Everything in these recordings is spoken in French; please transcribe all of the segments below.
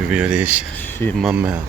Je vais aller chercher ma mère.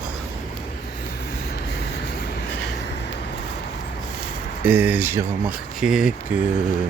Et j'ai remarqué que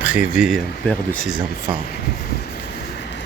Prévé, un père de ses enfants,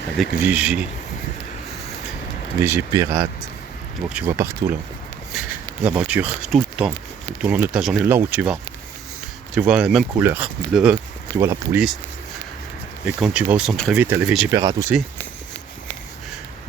avec Vigie pirate, donc tu vois partout là, la voiture, tout le temps, tout le long de ta journée, là où tu vas, tu vois la même couleur, bleu, tu vois la police, et quand tu vas au centre-ville, tu as les VG pirates aussi,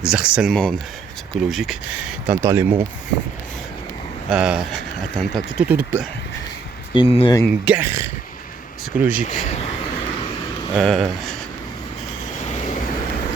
les harcèlements psychologiques, t'entends les mots, attentat, une guerre psychologique.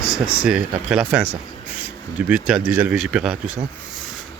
Ça c'est après la fin ça. Au début tu as déjà le VGPRA tout ça.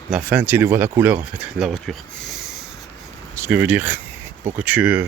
La fin tu vois la couleur en fait de la voiture. Ce que veut dire pour que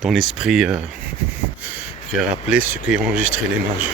ton esprit fait rappeler ce qui a enregistré l'image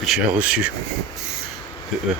que tu as reçue de eux.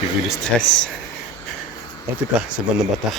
J'ai vu le stress. En tout cas, c'est bande de bâtards.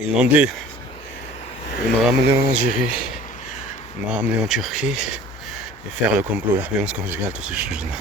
Ils l'ont dit. Ils m'ont ramené en Algérie, ils m'ont ramené en Turquie et faire le complot, la violence conjugale, toutes ces choses-là.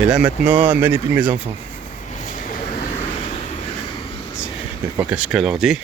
Et là maintenant, elle manipule mes enfants. Je ne sais pas qu'est-ce qu'elle leur dit,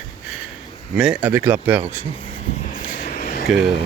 mais avec la peur aussi. Que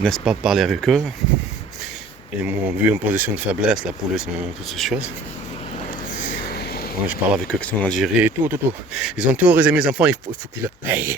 n'est-ce pas parler avec eux. Ils m'ont vu en position de faiblesse, la police, toutes ces choses. Moi, je parle avec eux qui sont en Algérie et tout. Ils ont terrorisé mes enfants, il faut qu'ils le payent.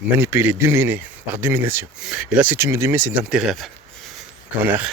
Manipuler, dominer, par domination. Et là, si tu me dis, mais c'est dans tes rêves, connard.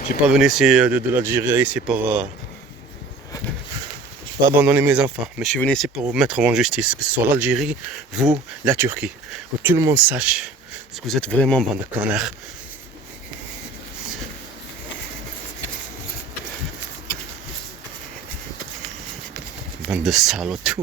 Je suis pas venu ici de l'Algérie ici pour... Je suis pas abandonner mes enfants, mais je suis venu ici pour vous mettre en justice. Que ce soit l'Algérie, vous, la Turquie. Que tout le monde sache ce que vous êtes vraiment, bande de connards. Bande de salauds, tout.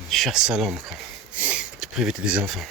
Une chasse à l'homme, quoi. Tu prives des enfants.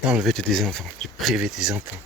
T'enlever des enfants. Tu prives des enfants.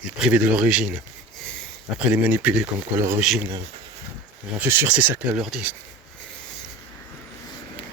Tu prives de l'origine. Après les manipuler comme quoi l'origine. Je suis sûr que c'est ça qu'elle leur dit.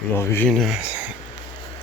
L'origine,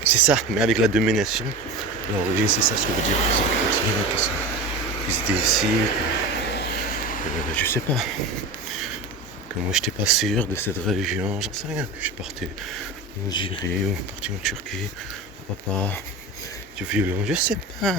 c'est ça, mais avec la domination. L'origine, c'est ça ce que veut dire. Qu'ils étaient ici. Je sais pas. Que moi j'étais pas sûr de cette religion, j'en sais rien. Que je suis parti en Algérie ou parti en Turquie. Papa, du violon, je sais pas.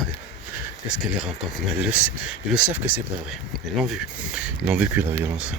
Qu'est-ce qu'elle les raconte? Mais ils le savent que c'est pas vrai. Ils l'ont vu. Ils l'ont vécu la violence.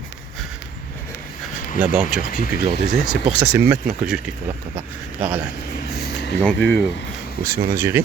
Là-bas en Turquie, que je leur disais. C'est pour ça, c'est maintenant que je quitte. Voilà, par là. Ils l'ont vu aussi en Algérie.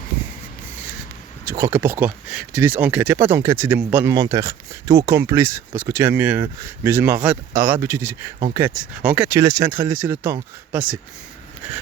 Tu crois que pourquoi? Tu dis enquête, il n'y a pas d'enquête, c'est des bonnes menteurs. Tout complice, parce que tu es un musulman arabe et tu dis enquête. Enquête, tu es en train de laisser le temps passer.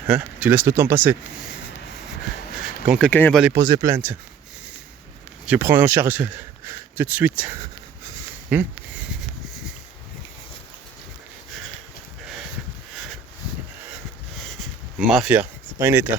Hein? Tu laisses le temps passer. Quand quelqu'un va aller poser plainte, tu prends en charge tout de suite. Mafia, c'est pas un état.